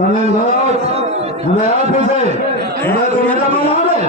Comment Ghosh हमें आप से हमें तो मेरा मन हो रहे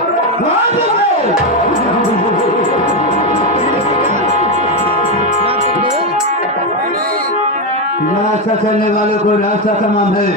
रास्ता चलने वालों को रास्ता तमाम है,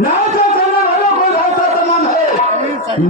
रास्ता चलने वालों को रास्ता तमाम है।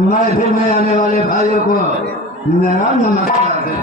महफिल में आने वाले भाइयों को मेरा नमस्कार है।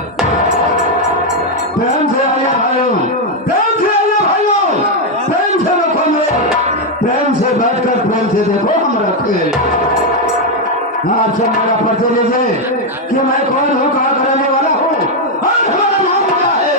प्रेम से आइए भाइयों, प्रेम से आइए भाइयों, प्रेम से रखो मेरे, प्रेम से बैठकर प्रेम से देखो हमारा खेल। आप सब मेरा परिचय लीजिए कि मैं कौन हूँ, कहाँ का रहने वाला हूँ और हमारा नाम क्या है।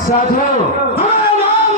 साथियों, हमारा नाम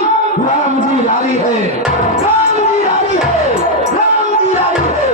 राम जी लारी है, राम जी लारी है, राम जी लारी है।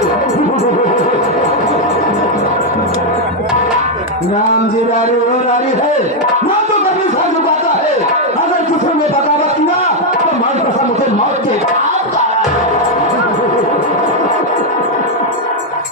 राम जी लारी वो लारी है ना तो कभी सर झुकाता है। अगर किसी ने बगावत किया तो मैं कसम उसे मौत के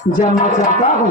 जब मैं चलता हूँ,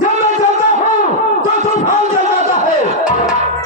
जब मैं चलता हूँ तो तूफान चल जाता है।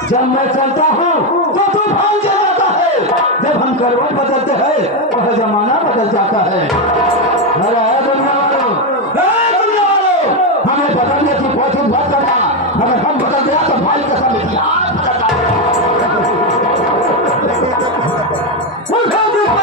जब मैं चलता हूँ तो तूफान चल जाता है। जब हम करवट बदलते हैं तो जमाना बदल जाता है। अरे दुनिया वालों, दुनिया वालों, हमें बदलने की कोशिश मत करना। अगर हम बदल गया तो भाई कसम इतिहास बदल जाएगा।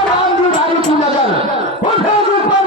राम जी लारी की नजर,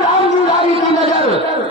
राम जी लारी की नजर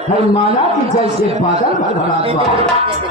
है माना कि जैसे बादल भड़भड़ाता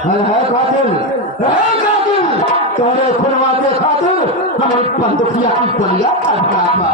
है कातिल, है कातिल तोरे खुलवा के खातिर हमें बंदूकिया की गोलियां भड़भड़ाता।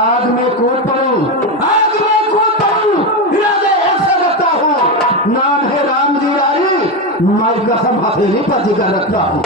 आग में कूद पड़ूं, आग में कूद पड़ूं, इरादे ऐसे रखता हूँ। नाम है राम जी लारी, मैं कसम हथेली पर जिगर रखता हूँ।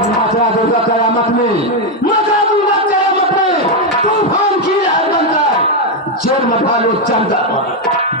मचा दूंगा कयामत में, मचा दूंगा कयामत में, तूफान की लहर बनकर, जोर मचा लो चंदा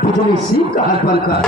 बिजली सी कहर बनकर।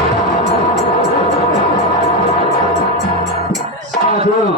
साथियों,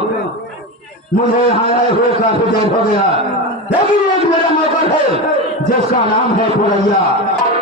मुझे यहाँ आए हुए काफी देर हो गया, लेकिन एक मेरा नौकर है जिसका नाम है पुरैया।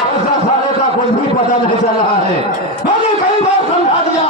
ऐसा साले का कुछ भी पता नहीं चल रहा है। मैंने कई बार समझा दिया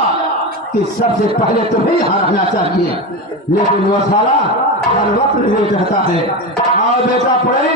कि सबसे पहले तुम्हें यहाँ रहना चाहिए, लेकिन वो साला हर वक्त नहीं रहता है। आओ बेटा पढ़े,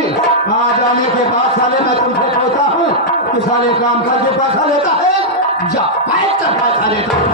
आ जाने के बाद साले मैं तुमसे कहता हूँ कि साले काम करके पैसा लेता है, जा बैठ कर पैसा लेता है।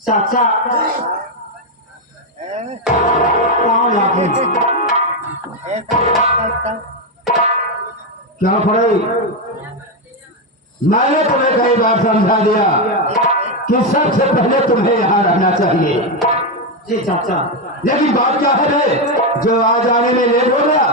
चाचा क्या पड़े? मैंने तुम्हें कई बार समझा दिया कि सबसे पहले तुम्हें यहाँ रहना चाहिए। जी चाचा, लेकिन बात क्या है रे जो आ जाने में लेट हो गया?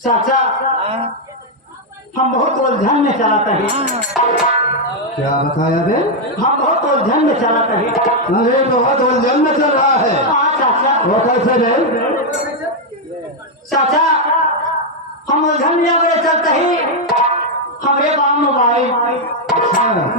चाचा, हम बहुत उलझन में चलाते हैं। क्या बताया बे? हम बहुत उलझन में चलाते हैं। अरे बहुत उलझन में चल रहा है। हाँ चाचा। वो कैसे बे? चाचा, हम उलझन में अगर चलते ही हमारे पास मोबाइल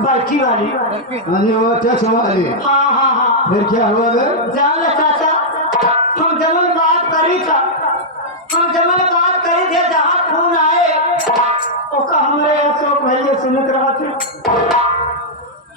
बैठी वाली, अरे वो टच वाली। हाँ हाँ हाँ। फिर क्या हुआ बे? जान ले चाचा, हम जब बात करी था, हम जब बात करी थे जहाँ फोन आए उसका हमारे अशोक भैया सुनत रहा थे।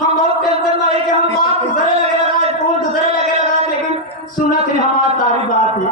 हम बहुत टेंशन में कि हम बात दूसरे लगे लगा, फोन दूसरे लगे लगा, लेकिन सुना थी हमारी सारी बात है।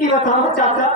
ये बताओ चाचा,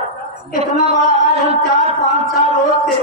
इतना बड़ा आज हम 4-5 साल रोज से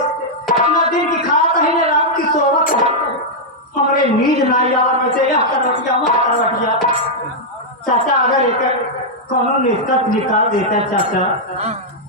न दिन की खात है न रात की सोवत है, हमारे नींद नहीं आवा में से यह करवटिया वहाँ करवटिया। चाचा अगर एक कौनो निष्कर्ष निकाल देता चाचा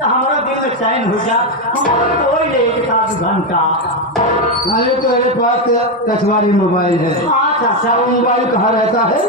तो हमारा दिल में चैन हो जा, हम कोई ले एक आध घंटा। अरे तो मेरे पास टचवाली मोबाइल है। हाँ चाचा, वो मोबाइल कहाँ रहता है?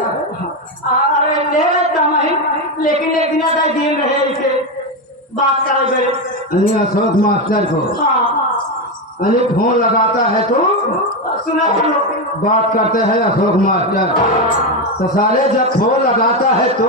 अरे ले लेता मैं, लेकिन एक दिन रहे इसे बात करे गए। अरे अशोक मास्टर को अरे फोन लगाता है तो सुना बात करते हैं अशोक मास्टर। तो साले जब फोन लगाता है तो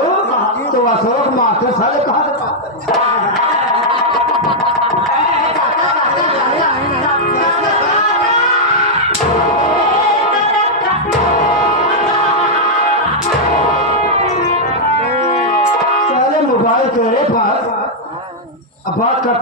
अशोक मास्टर साले कहाँ से बात करें?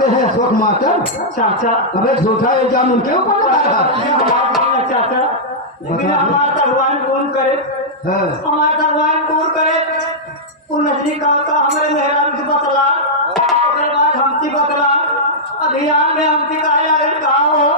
कहते हैं अशोक मास्टर। चाचा अबे झूठा इल्जाम उनके ऊपर लगा रहा चाचा लेकिन हमारा भगवान कौन करे, है। हमारा भगवान कौन करे। वो नजरी का हमारे मेहरान की बतला, उसके बाद हमकी बतला, अभियान में हमकी कहा हो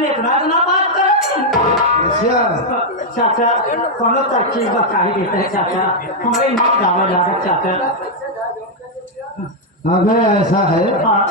इतना बात करे। अच्छा चाचा कोनो तरकीब बताई देते हैं चाचा, हमारे नहीं जावा जाए चाचा। अबे ऐसा है हाँ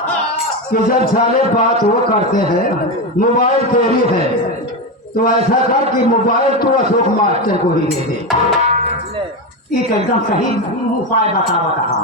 कि जब साले बात वो करते हैं मोबाइल तेरी है तो ऐसा कर कि मोबाइल तू अशोक मास्टर को ही दे दे। ये तो एकदम सही उपाय बतावा कहा।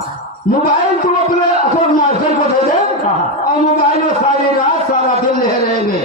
मोबाइल तू अपने अशोक मास्टर को दे दे और मोबाइल में सारी रात सारा दिन नहीं रहेंगे।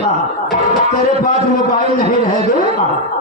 तेरे पास मोबाइल नहीं रहेगी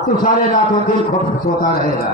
तो सारे रातों दिन सोता रहेगा।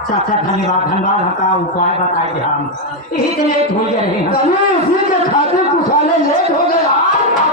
चाचा धन्यवाद धन्यवाद, हमका उपाय बताए थे हम, यही से लेट हो गए हैं। तभी इसी के खातिर तू साले लेट हो गया,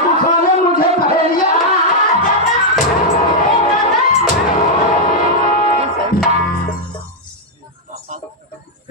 तू साले मुझे पहेलिया।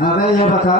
अबे ये बता,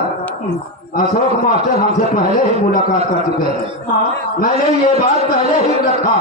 अशोक मास्टर हमसे पहले ही मुलाकात कर चुके हैं। मैंने ये बात पहले ही रखा,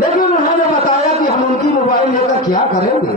लेकिन उन्होंने बताया कि हम उनकी मोबाइल लेकर क्या करेंगे।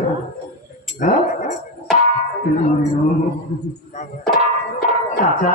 चाचा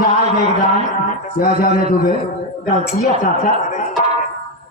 जाए देख जाए क्या जाने तुम्हें गलती है चाचा।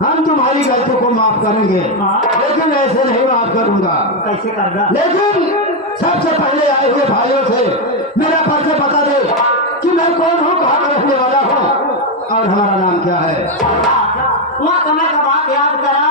हम तुम्हारी गलती को माफ करेंगे, लेकिन ऐसे नहीं माफ करूंगा। कैसे करगा? लेकिन सबसे पहले आए हुए भाइयों से मेरा परिचय बता दे कि मैं कौन हूँ, कहाँ का रहने वाला हूँ और हमारा नाम क्या है। वहाँ समय का बात याद करा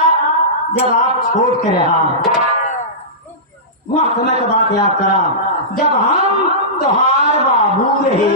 जब आप छोड़ के रहा, वहाँ समय का बात याद करा जब हम तुहार बाबू रहे।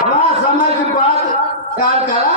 वहाँ समय की बात याद करा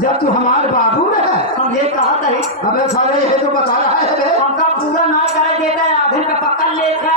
जब तू हमारे बाबू रहे। हम ये कहा था अबे सारे ये तो बता रहा है बे। हमका पूरा ना करे देता है, आधे का पकड़ लेता।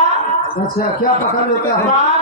अच्छा क्या पकड़ लेता है? बात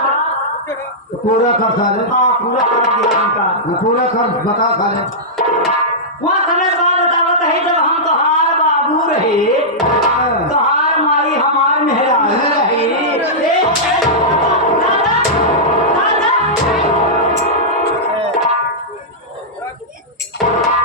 पूरा कर साले। हाँ पूरा कर दिया हमका। पूरा कर बता साले। वहाँ समय बात बतावत है जब हम तुहार बाबू रहे, तुहार माई हमार मेहरान रहे।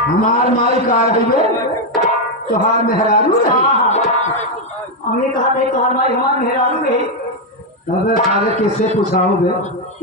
हमार माई का रहिए तुहार मेहरारू रहे। हमने कहा था तुहार माई हमार मेहरान रहे। अबे साले किससे पूछाऊं बे?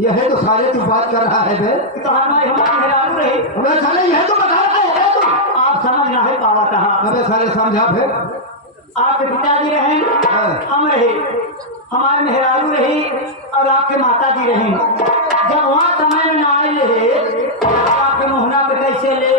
यह तो साले तू बात कर रहा है बे। तुहार माई हमार मेहरान रहे। अबे साले यह तो बता रहा है तू। आप समझ रहे पावा कहा। अबे साले समझा फिर। आपके पिताजी रहे, हम रहे, हमारे मेहरारू रहे और आपके माता जी रहे। जब वहाँ समय में ना आए रहे आपके मोहना पे कैसे ले।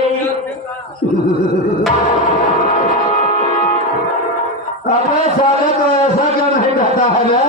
अबे साले तो ऐसा क्यों नहीं कहता है बे?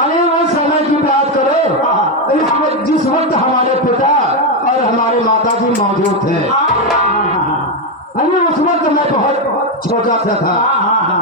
अरे वो समय की बात करो जिस वक्त हमारे पिता और हमारे माता जी मौजूद थे। अरे उस वक्त मैं बहुत छोटा सा था।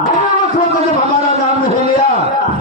अरे उस वक्त जब हमारा नाम नहीं लिया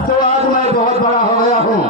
तो आज मैं बहुत बड़ा हो गया हूँ।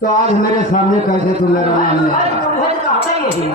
तो आज मेरे सामने कैसे तू मेरा नाम लिया?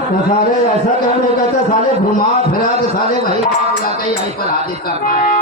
तो साले ऐसा क्यों नहीं कहते? साले घुमा फिरा के साले वही बात लाके यहीं पर हाजिर करना है।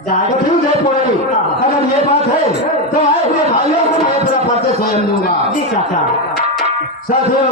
तो ठीक है पड़ी, अगर ये बात है तो आए हुए भाइयों को मैं अपना परिचय स्वयं दूंगा। जी चाचा। साथियों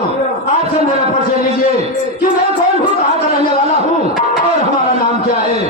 आपसे मेरा परिचय लीजिए कि मैं कौन हूँ, कहाँ का रहने वाला हूँ और हमारा नाम क्या है।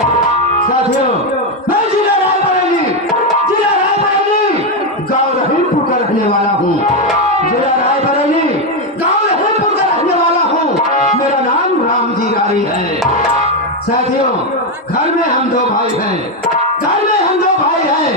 साथियों मैं जिला रायबरेली गाँव रहीमपुर का रहने वाला हूँ। जिला रायबरेली गाँव रहीमपुर का रहने वाला हूँ। मेरा नाम रामजी गारी है। साथियों घर में हम दो भाई हैं, घर में हम दो भाई हैं।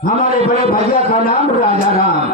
हमारे बड़े भैया का नाम राजा राम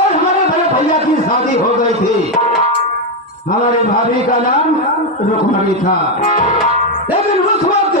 और हमारे बड़े भैया की शादी हो गई थी। हमारे भाभी का नाम रुक्मणी था। लेकिन उस वक्त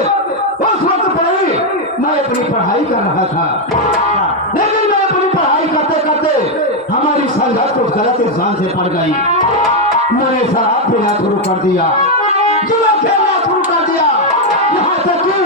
पढ़ी मैं अपनी पढ़ाई कर रहा था। लेकिन मैं अपनी पढ़ाई करते करते हमारी संघर्ष कुछ गलत इंसान से पड़ गई। मैंने शराब पीना शुरू कर दिया, जुआ खेलना शुरू कर दिया, यहाँ तक कि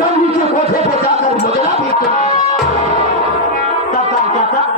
रंगी के कोठे पे जाकर मुजरा भी किया।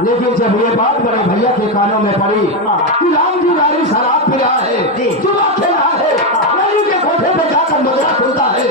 लेकिन जब ये बात बड़े भैया के कानों में पड़ी कि राम जी गारी शराब पी रहा है, जुआ खेल रहा है, रंगी के कोठे पे जाकर मुजरा सुनता है,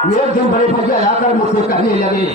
एक दिन बड़े भैया आकर मुझसे कहने लगे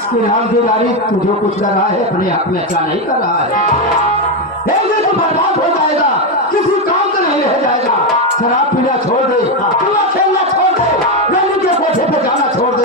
कि राम दिवारी तू जो कुछ कर रहा है अपने हक में अच्छा नहीं कर रहा है, एक दिन तू बर्बाद हो जाएगा, किसी काम का नहीं रह जाएगा। शराब पीना छोड़ दे, जुआ खेलना छोड़ दे, रंग के कोठे पे जाना छोड़ दे,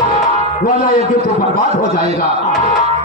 वरना एक दिन तू बर्बाद हो जाएगा।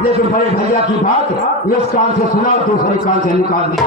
लेकिन बड़े भैया की बात इस कान से सुना और दूसरे कान से निकाल दी।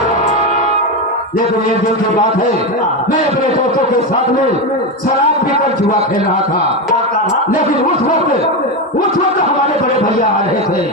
लेकिन एक दिन की बात है, मैं अपने दोस्तों के साथ में शराब पीकर जुआ खेल रहा था। लेकिन उस वक्त हमारे बड़े भैया आ रहे थे।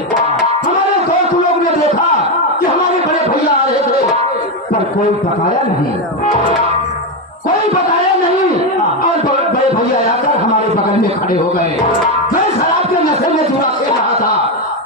हमारे दोस्त लोग ने देखा कि हमारे बड़े भैया आ रहे थे, पर कोई बताया नहीं, कोई बताया नहीं। और बड़े भैया आकर हमारे बगल में खड़े हो गए। मैं शराब के नशे में जुआ खेल रहा था।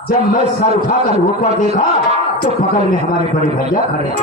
जब मैं सर उठाकर ऊपर देखा तो बगल में हमारे बड़े भैया खड़े थे।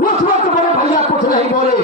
उस वक्त बड़े भैया कुछ नहीं बोले,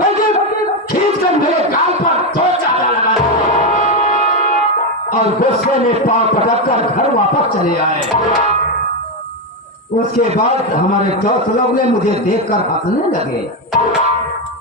लेकिन खींच कर मेरे कान पर दो चादर लगाए और गुस्से में पांव पटक कर घर वापस चले आए। उसके बाद हमारे दोस्त लोग ने मुझे देखकर हंसने लगे,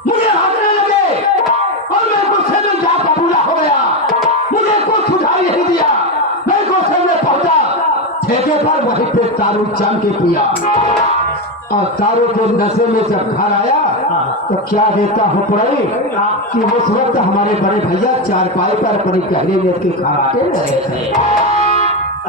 मुझे हंसने लगे और मैं गुस्से में जा बबूला हो गया। मुझे कुछ सुझाव नहीं दिया। मैं गुस्से में पहुंचा ठेके पर, वहीं पे दारू जम के पिया और दारू के नशे में जब घर आया तो क्या देता हो पड़ी कि उस वक्त हमारे बड़े भैया चारपाई पर अपनी गहरी नींद के खराटे रहे थे।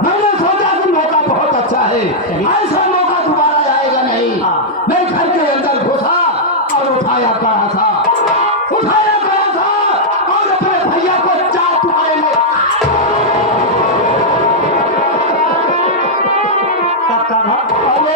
मैंने सोचा कि मौका बहुत अच्छा है, ऐसा मौका दोबारा आएगा नहीं। मैं घर के अंदर घुसा और उठाया करा था और अपने भैया को चार टुकड़े में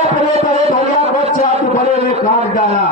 अपने बड़े भैया को चार टुकड़े में काट डाला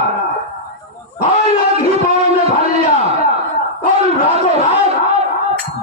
और एक ही पाव में भर लिया और रातों रात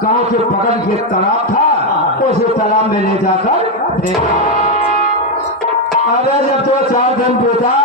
गांव के बगल के तालाब था उसे तालाब में ले जाकर फेंका। अरे जब 2-4 दिन बीता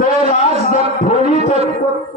तो लाश जब थोड़ी तो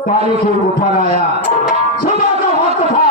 पानी के ऊपर आया। सुबह का वक्त था,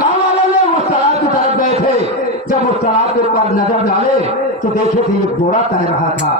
गाँव वालों ने उस तालाब की तरफ गए थे। जब उस तालाब के ऊपर नजर डाले तो देखे थे एक बोरा तैर रहा था।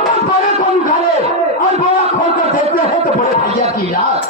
उस बोरे को निकाले और बोरा खोलकर देखते हैं तो बड़े भैया की लाश।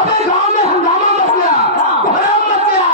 अबे गांव में हंगामा मच गया, कोहराम मच गया,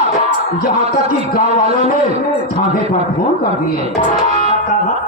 यहाँ तक कि गांव वालों ने थाने पर फोन कर दिए।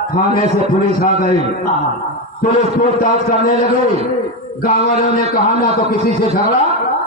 थाने से पुलिस आ गई, पुलिस पूछताछ करने लगी। गांव वालों ने कहा ना तो किसी से झगड़ा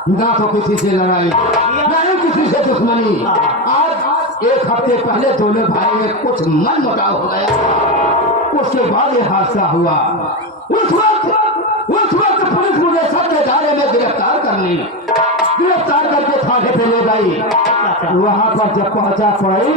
ना तो किसी से लड़ाई, ना ही किसी से दुश्मनी। आज 1 हफ्ते पहले दोनों भाई में कुछ मन मुटाव हो गया, उसके बाद ये हादसा हुआ। उस वक्त पुलिस मुझे सबके दायरे में गिरफ्तार करके थाने पे ले गई। वहाँ पर जब पहुंचा पड़े,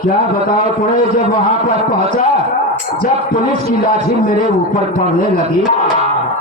क्या बताओ पड़े, जब वहाँ पर पहुंचा, जब पुलिस की लाठी मेरे ऊपर पड़ने लगी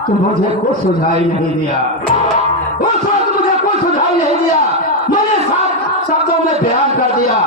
तो मुझे कुछ सुझाव नहीं दिया। उस वक्त मुझे कुछ सुझाव नहीं दिया। मैंने 7 शब्दों में बयान कर दिया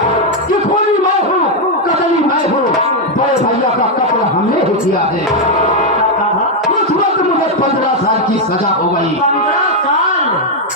कि खूनी मैं हूँ, कतली मैं हूँ, बड़े भैया का कत्ल हमने ही किया है। उस वक्त मुझे 15 साल की सजा हो गई।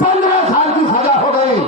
15 साल की सजा हो गई।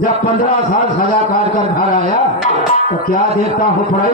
जब 15 साल सजा काट कर घर आया तो क्या देखता हूँ पड़े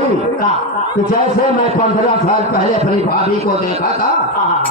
कि जैसे मैं 15 साल पहले अपनी भाभी को देखा था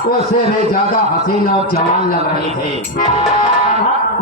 उससे भी ज्यादा हसीन और जवान लग रही थी।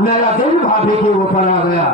मेरा दिल भाभी के ऊपर आ गया।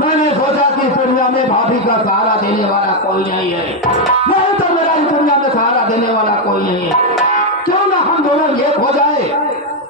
मैंने सोचा कि दुनिया में भाभी का सहारा देने वाला कोई नहीं है, नहीं तो मेरा इस दुनिया में सहारा देने वाला कोई नहीं है। क्यों ना हम दोनों एक हो जाए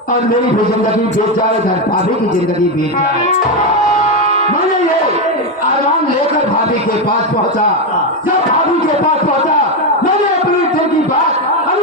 और मेरी भी जिंदगी बीत जाए, घर भाभी की जिंदगी बीत जाए। मैंने ये आराम लेकर भाभी के पास पहुंचा। जब भाभी के पास पहुंचा मैंने अपनी दिल की बात,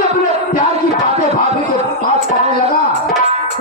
अपने प्यार की बातें भाभी के पास कहने लगा।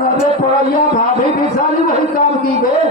अरे पुरैया भाभी भी सारी वही काम की गए।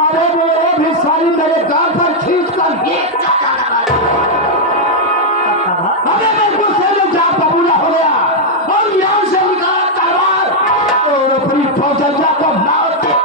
अरे मेरे भी सारी मेरे गाल पर खींच कर अरे मैं गुस्से में जा बबूला हो गया और यहाँ से निकाला तलवार और अपनी फौजैया को मार दिया।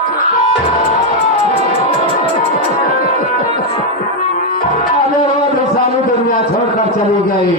सारी दुनिया छोड़कर चली गई।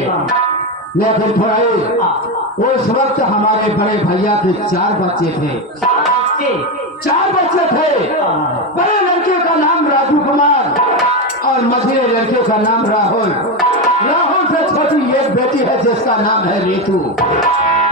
लेकिन भाई उस वक्त हमारे बड़े भैया के 4 बच्चे थे। 4 बच्चे थे। बड़े लड़के का नाम राजू कुमार और मझले लड़के का नाम राहुल। राहुल से छोटी एक बेटी है जिसका नाम है रीतू।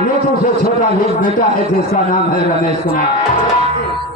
रीतू से छोटा एक बेटा है जिसका नाम है रमेश कुमार।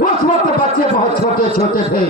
उस वक्त बच्चे बहुत छोटे छोटे थे।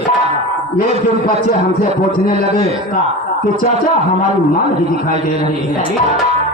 एक दिन बच्चे हमसे पूछने लगे कि चाचा हमारी माँ नहीं दिखाई दे रही है,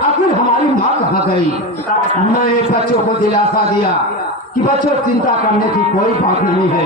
आखिर हमारी माँ कहाँ गई। मैंने बच्चों को दिलासा दिया कि बच्चों चिंता करने की कोई बात नहीं है,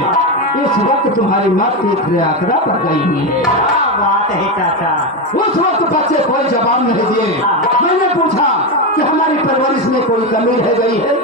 इस वक्त तुम्हारी माँ तीर्थ यात्रा पर गई हुई है। बात है चाचा। उस वक्त बच्चे कोई जवाब नहीं दिए। मैंने पूछा कि हमारी परवरिश में कोई कमी रह गई है,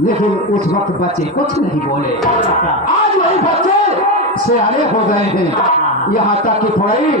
लेकिन उस वक्त बच्चे कुछ नहीं बोले। आज वही बच्चे सियाने हो गए हैं, यहाँ तक कि पढ़ाई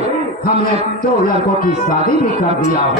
हमने 2 लड़कों की शादी भी कर दिया है,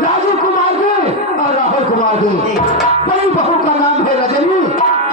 राजू कुमार के और राहुल कुमार के। बड़ी बहू का नाम है रजनी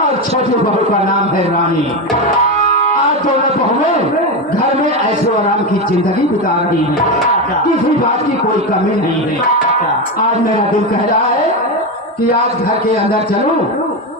और छोटी बहू का नाम है रानी। आज दोनों बहुएं घर में ऐशो आराम की जिंदगी बिता रही हैं, किसी बात की कोई कमी नहीं है। आज मेरा दिल कह रहा है कि आज घर के अंदर चलूं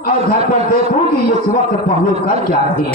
और घर पर देखूं कि इस वक्त बहू कर क्या रही है।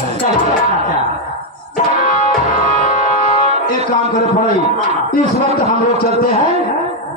एक काम करो पड़े, इस वक्त हम लोग चलते हैं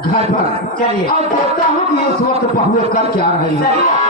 घर पर, चलिए और देखता हूँ कि इस वक्त बहू कर क्या रही है।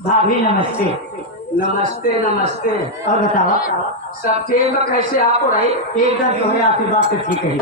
भाभी नमस्ते। नमस्ते नमस्ते। और बताओ सब ठीक बा? कैसे आप रही? एकदम तुम्हारे आशीर्वाद से ठीक है।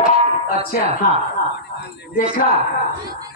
अच्छा हाँ देखा,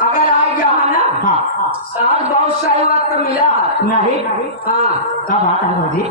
अगर आ गया है ना, हाँ आज बहुत सही वक्त मिला है। नहीं हाँ क्या बात है भौजी।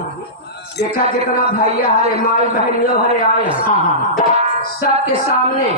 देखा, जितना भैया हरे माई बहनियों हरे आए हैं, हाँ हाँ सबके सामने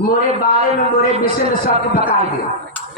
मोरे बारे में मोरे विषय में सबको बताई दे।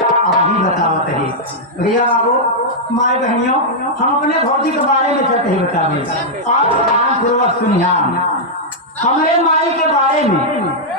अभी बताओ तही भैया बाबू माई बहनियों, हम अपने भौजी के बारे में चलते ही बतावे। आप ध्यानपूर्वक सुनिए। हमारे माई के बारे में,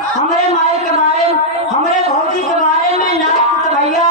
हमारे माई के बारे में, हमारे भौजी के बारे में ना तो भैया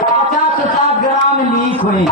50-50 ग्राम लीक हुए,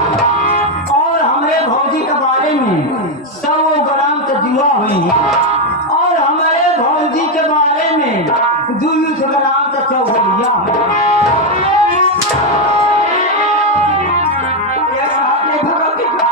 और हमारे भौजी के बारे में 100 ग्राम तो जुआ हुई, और हमारे भौजी के बारे में 200 ग्राम तो चौगलिया।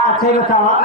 अच्छा बतावा,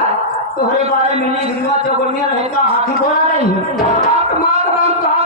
तोहरे बारे में नीक जुआ चौगलिया रहे का हाथी घोड़ा नहीं है।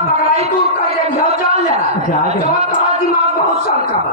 पकड़ाई तू कह दे जान जा। तुम्हारा दिमाग बहुत सनका बा।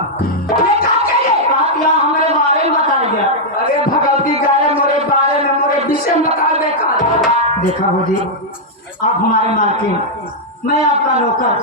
क्या हमारे बारे में बताया गया। अरे भगवती गाय मोरे बारे में मोरे विषय में बता देखा। देखा हो जी, आप हमारे मालकिन, मैं आपका नौकर।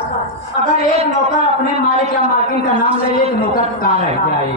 अगर एक नौकर अपने मालिक या मालकिन का नाम ले ले तो नौकर कहाँ रह जाए।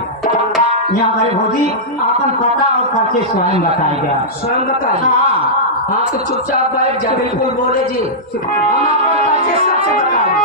यहाँ हमारे भौजी आपन पता और खर्चे स्वयं बताएगा। स्वयं बताइए। हाँ हाँ तो चुपचाप बैठ जा, बिल्कुल बोले जी। हम आपको कैसे सबसे बताएंगे।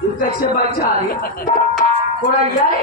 तू कैसे बैठा रही थोड़ा यार,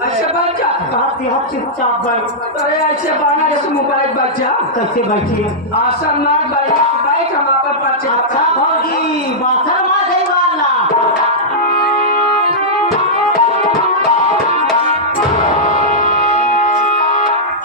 ऐसे बैठ जा। कहती है चुपचाप बैठ। अरे ऐसे बाना जैसे मुँह पर बैठ जा। कैसे बैठिए। आसन मार बैठ, हम आपका पाछे। अच्छा भौजी बासर मारे वाला।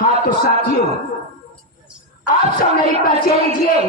हाँ तो साथियों, आप सब मेरी परिचय लीजिए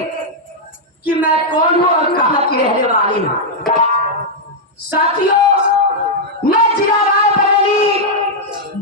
कि मैं कौन हूँ और कहाँ की रहने वाली हूँ। साथियों, मैं जिला रायबरेली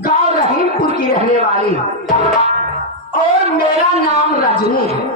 गांव रहीमपुर की रहने वाली हूँ और मेरा नाम रजनी है।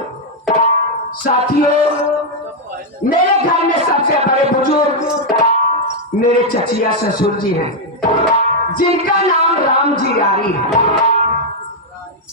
साथियों, मेरे घर में सबसे बड़े बुजुर्ग मेरे चचिया ससुर जी हैं, जिनका नाम राम जी यारी है।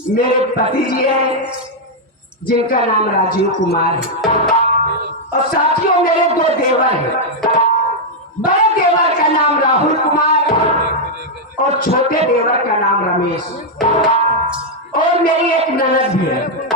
मेरे पति जी हैं, जिनका नाम राजीव कुमार है। और साथियों, मेरे 2 देवर हैं। बड़े देवर का नाम राहुल कुमार और छोटे देवर का नाम रमेश। और मेरी एक ननद भी है,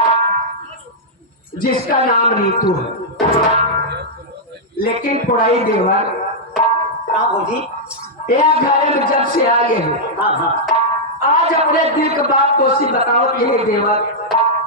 जिसका नाम रीतू है। लेकिन पुराई देवर क्या भौजी। यह घर में जब से आए हैं, हाँ हाँ आज अपने दिल की बात तो सी बताओ कि हे देवर,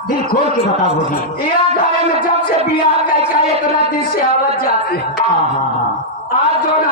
दिल खोल के बताओ भौजी। यह घर में जब से बियाह का इतना दिन से आवत जाती है। हाँ हाँ हाँ आज जो है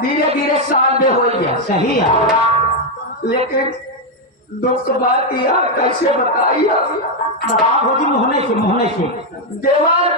धीरे धीरे साल में हो गया। सही है। लेकिन दुख बात यह कैसे बताइए। बताओ भौजी मुहने से देवर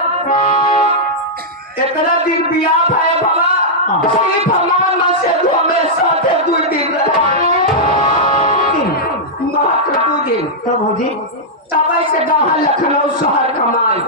इतना दिन बियाह है बाबा, सिर्फ हमार मन से तू हमेशा थे 2 दिन मात्र 2 दिन। तो भौजी तब से गाँव लखनऊ शहर कमाई।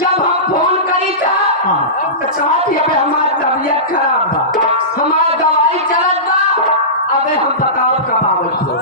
जब हम फोन करी था तो कहती अबे हमारी तबीयत खराब बा, हमारी दवाई चलत बा, अबे हम बताओ कब आवत हो।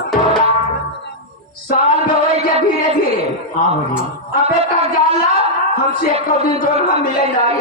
साल गए धीरे धीरे। हाँ भौजी अबे तक जाला हमसे 1 दिन जोर हम मिले नहीं आई।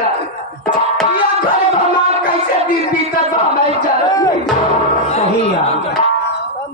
ये घर हमार कैसे दिन बीतत बा हमें चलत नहीं। सही यार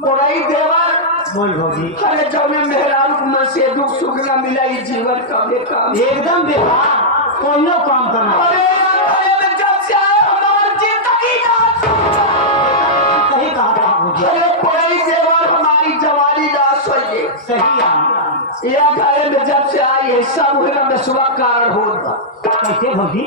बोलाई देवर बोल भौजी अरे जौने मेहरान को मन से दुख सुख न मिला ये जीवन कभी काम एकदम बेकार कोई काम करना। अरे यार में जब से आए हमारी जिंदगी सही कहा था भौजी। अरे कोई देवर हमारी जवानी नाश हुई। सही यार ये घर में जब से आई है सब हुआ में सुबह कारण होता। कैसे भौजी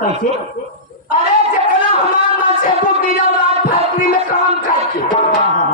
कैसे? अरे जकना हमार मन से बुक दिनों रात फैक्ट्री में काम करके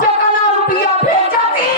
जकना रुपया भेजा थी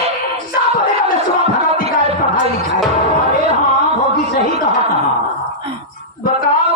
सब हुआ में सुबह भगवती का पढ़ाई लिखाई। अरे हाँ भौजी सही कहा था। बताओ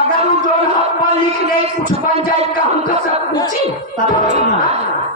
अगर वो जो पढ़ लिख नहीं कुछ बन जाए का हमको सब पूछी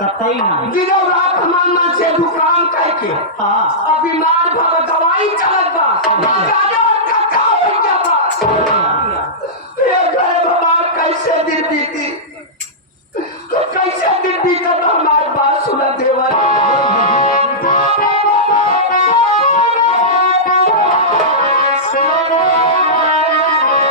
कतई ना दिनों रात हमारे मन से दुकान करके हाँ अब बीमार भव दवाई चलत बा ये घर हमार कैसे दिन बीती कैसे दिन बीतत हमारी बात सुना देवर।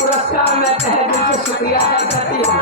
पुरस्कार में तहे दिल से शुक्रिया करती हूँ।